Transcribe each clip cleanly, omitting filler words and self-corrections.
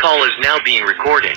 call is now being recorded.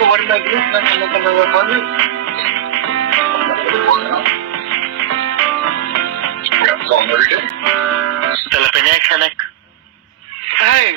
What am I doing? I'm going to report you. Hi.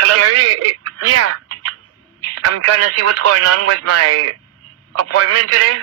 Hello? Jerry, yeah. I'm trying to see what's going on with my appointment today.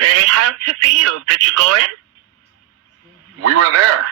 They have to see you. Did you go in? We were there.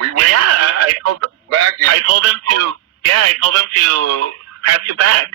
We waited. Yeah, I told them. Back in. I told them to. Yeah, I told them to pass you back.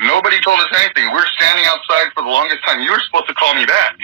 Nobody told us anything. We were standing outside for the longest time. You were supposed to call me back.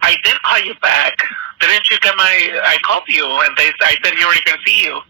I did call you back. Didn't you get my? I called you, and I said you were going to see you.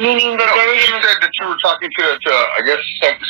Meaning that No, they were she going to... said that you were talking to I guess,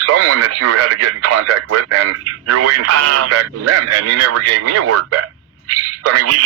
someone that you had to get in contact with, and you were waiting for the word back from them, and you never gave me a word back. So, I mean,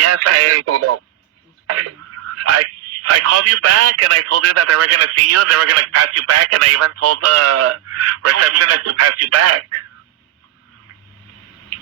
I called you back, and I told you that they were going to see you, and they were going to pass you back, and I even told the receptionist to pass you back.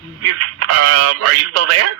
Are you still there?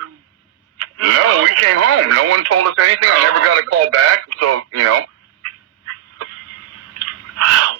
No, we came home. No one told us anything. I never got a call back, so, you know. Wow.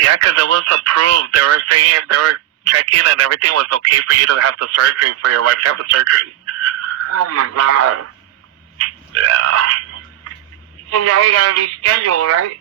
Yeah, because it was approved. They were saying, they were checking and everything was okay for you to have the surgery, for your wife to have the surgery. Oh, my God. Yeah. So now we got to reschedule, right?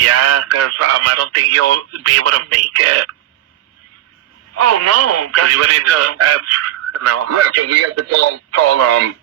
Yeah, because I don't think you'll be able to make it. Oh, no. Because you would need to no. Yeah, because we have to call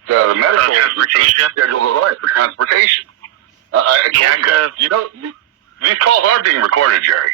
the medical transportation. schedule the ride for transportation. I told you that. You know, these calls are being recorded, Jerry.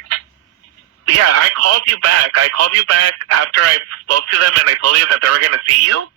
Yeah, I called you back. I called you back after I spoke to them, and I told you that they were going to see you,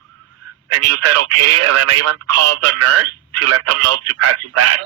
and you said okay, and then I even called the nurse to let them know to pass you back.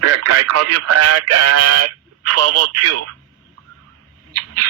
Yeah, I called you back at 12:02.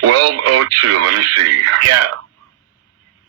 12:02. Let me see. Yeah.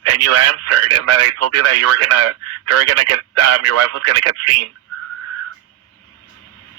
And you answered, and then I told you that they were gonna get, your wife was gonna get seen.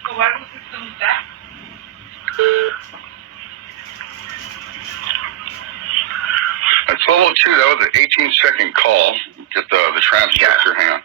So why was this coming back? At 12:02, that was an 18-second call. Get the transcriptor. Hang on.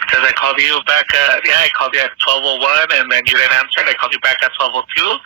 Because I called you back I called you at 12:01, and then you didn't answer, and I called you back at 12:02.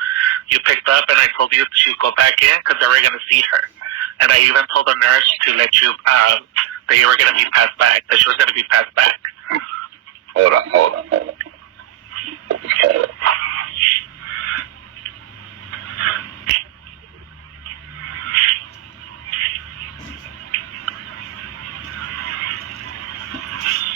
You picked up, and I told you to go back in because they were going to see her. And I even told the nurse to let you, that you were going to be passed back, that she was going to be passed back. Hold on.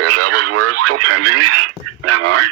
Okay, that was where it's still pending. Hang on.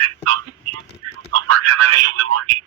Unfortunately, we won't need.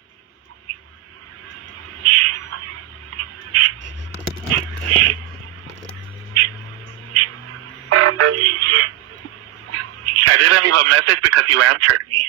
I didn't leave a message because you answered me.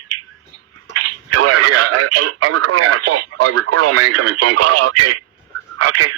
Right, yeah. I record all my phone. I record all my incoming phone calls. Oh, okay. Okay.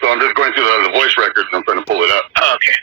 So I'm just going through the voice records and I'm trying to pull it up. Oh, okay.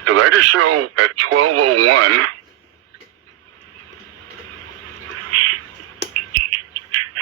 Because I just show at 12:01.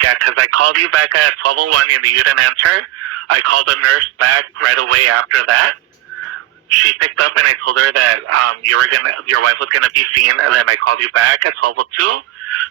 Yeah, because I called you back at 12:01 and you didn't answer. I called the nurse back right away after that. She picked up and I told her that your wife was gonna be seen, and then I called you back at 12:02.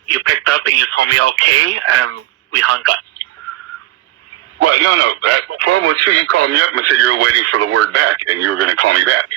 You picked up and you told me okay, and we hung up. Well, no. At 12:02, you called me up and said you were waiting for the word back, and you were going to call me back.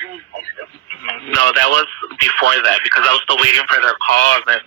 No, that was before that, because I was still waiting for their call, and then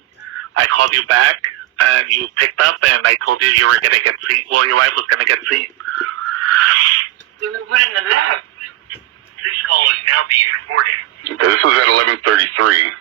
I called you back, and you picked up, and I told you you were going to get seen. Well, your wife was going to get seen. We wouldn't have left. This call is now being recorded. Okay, this was at 11:33.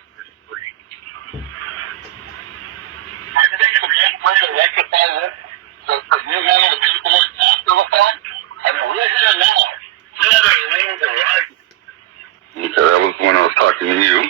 Okay, that was when I was talking to you.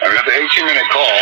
I got the 18-minute call.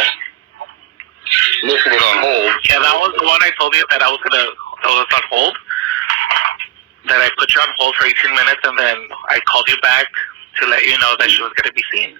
Listed it on hold. Yeah, that was the one I told you that I was on hold. That I put you on hold for 18 minutes, and then I called you back to let you know that she was going to be seen.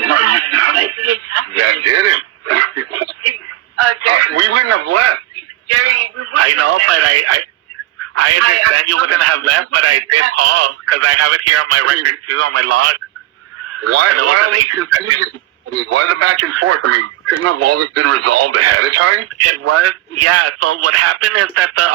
No, that didn't. Jerry, We wouldn't have left. Jerry, we wouldn't I know, have but left. I understand you wouldn't have left, but I did call because I have it here on my record too, on my log. Why And it was an 18 seconds. Why the back and forth? I mean, couldn't have all this been resolved ahead of time? It was, yeah. So what happened is that the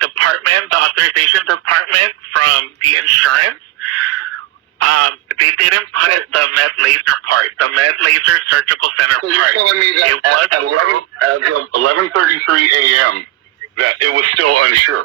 department, the authorization department from the insurance, they didn't put the med laser part, the med laser surgical center So part. you're telling me that It was as of 11:33 a.m. that it was still unsure?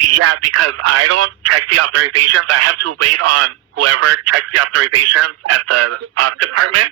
Yeah, because I don't check the authorizations. I have to wait on whoever checks the authorizations at the department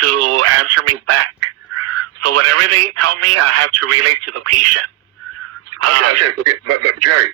to answer me back. So whatever they tell me, I have to relay to the patient. Okay. But Jerry,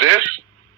this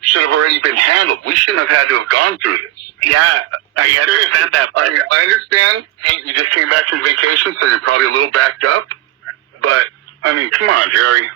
should have already been handled. We shouldn't have had to have gone through this. Yeah, I understand that. But I understand you just came back from vacation, so you're probably a little backed up. But, I mean, come on, Jerry.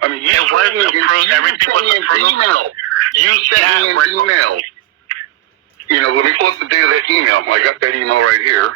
I mean, you it was approved. Everything was approved. Email. You sent me an email. You know, let me pull up the date of that email. I got that email right here.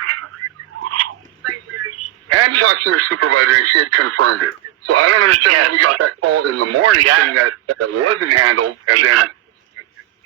And talked to your supervisor, and she had confirmed it. So I don't understand why we got that call in the morning saying that wasn't handled, and then,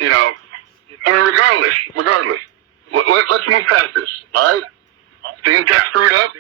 you know, I mean, regardless, let's move past this, all right? Things got screwed up.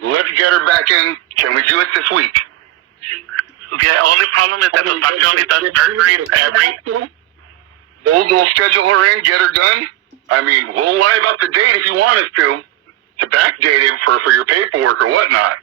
Let's get her back in. Can we do it this week? The only problem is that the doctor only does surgery every... We'll schedule her in, get her done. I mean, we'll lie about the date if you want us to backdate him for your paperwork or whatnot.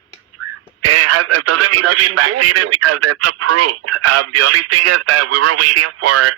It doesn't need to be backdated because it's approved. The only thing is that we were waiting for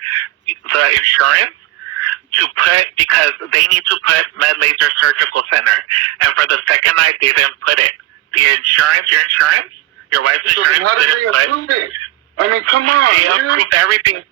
the insurance to put, because they need to put Med Laser Surgical Center. And for the second night, they didn't put it. Your insurance, your wife's insurance How did they approve it? I mean, come on. They approved everything.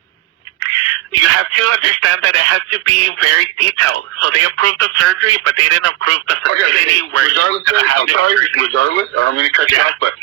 You have to understand that it has to be very detailed. So they approved the surgery, but they didn't approve the facility where you're going to have it. Regardless, I don't mean to cut you off, but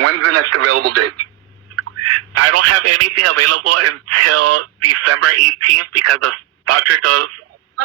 when's the next available date? I don't have anything available until December 18th because the doctor does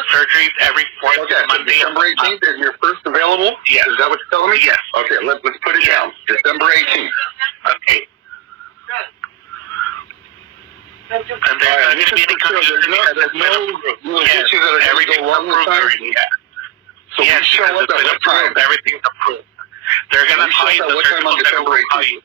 surgeries every fourth Monday. December 18th is your first available? Yes. Is that what you're telling me? Yes. Okay, let's put it down. December 18th. Okay. And there's not going to be any confusion because it's been approved. Yes, everything's approved already. Yeah. So we show up at what time? Everything's approved. They're going to call you. The surgical center will call you.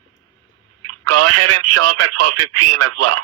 Go ahead and show up at 12:15 as well.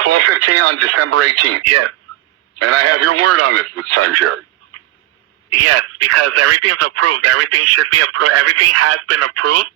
12:15 on December 18th. Yes. And I have your word on this time, Jerry. Yes, because everything's approved. Everything should be approved. Everything has been approved.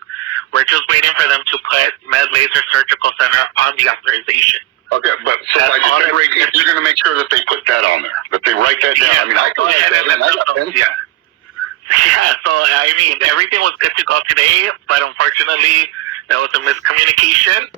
We're just waiting for them to put Med Laser Surgical Center on the authorization. Okay, but so by December 18th, you're going to make sure that they put that on there, that they write that down. Yeah, I mean, I can write that in. Yeah, so, I mean, everything was good to go today, but unfortunately, there was a miscommunication.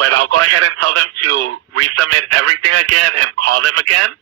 But I'll go ahead and tell them to resubmit everything again and call them again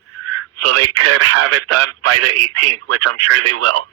so they could have it done by the 18th, which I'm sure they will.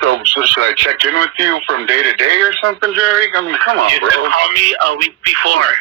So should I check in with you from day to day or something, Jerry? I mean, come on, you bro. You can call me a week before.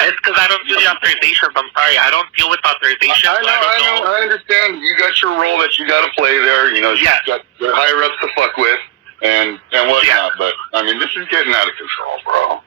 It's because I don't do the authorizations. I'm sorry. I don't deal with authorizations. I know. I understand. You got your role that you got to play there. You know, you got the higher ups to fuck with and whatnot. Yeah. But, I mean, this is getting out of control, bro.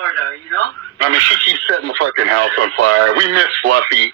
sorta, you know? I mean, she keeps setting the fucking house on fire. We miss Fluffy.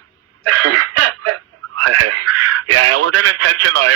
Yeah, it wasn't intentional. I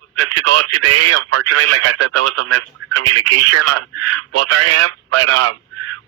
was good to go today. Unfortunately, like I said, there was a miscommunication on both our ends, but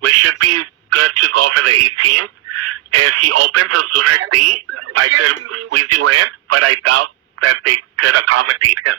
we should be good to go for the 18th. If he opens a sooner date, I could squeeze you in, but I doubt that they could accommodate him.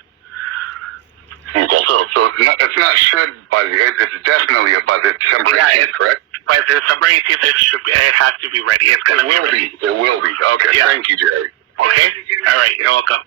Okay. So it's not should by the, it's definitely by the December 18th, correct? By December 18th, it has to be ready. It's gonna be ready. It will be. Okay. Yeah. Thank you, Jerry. Okay. All right. You're welcome.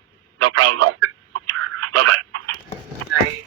No problem. Bye bye. Night.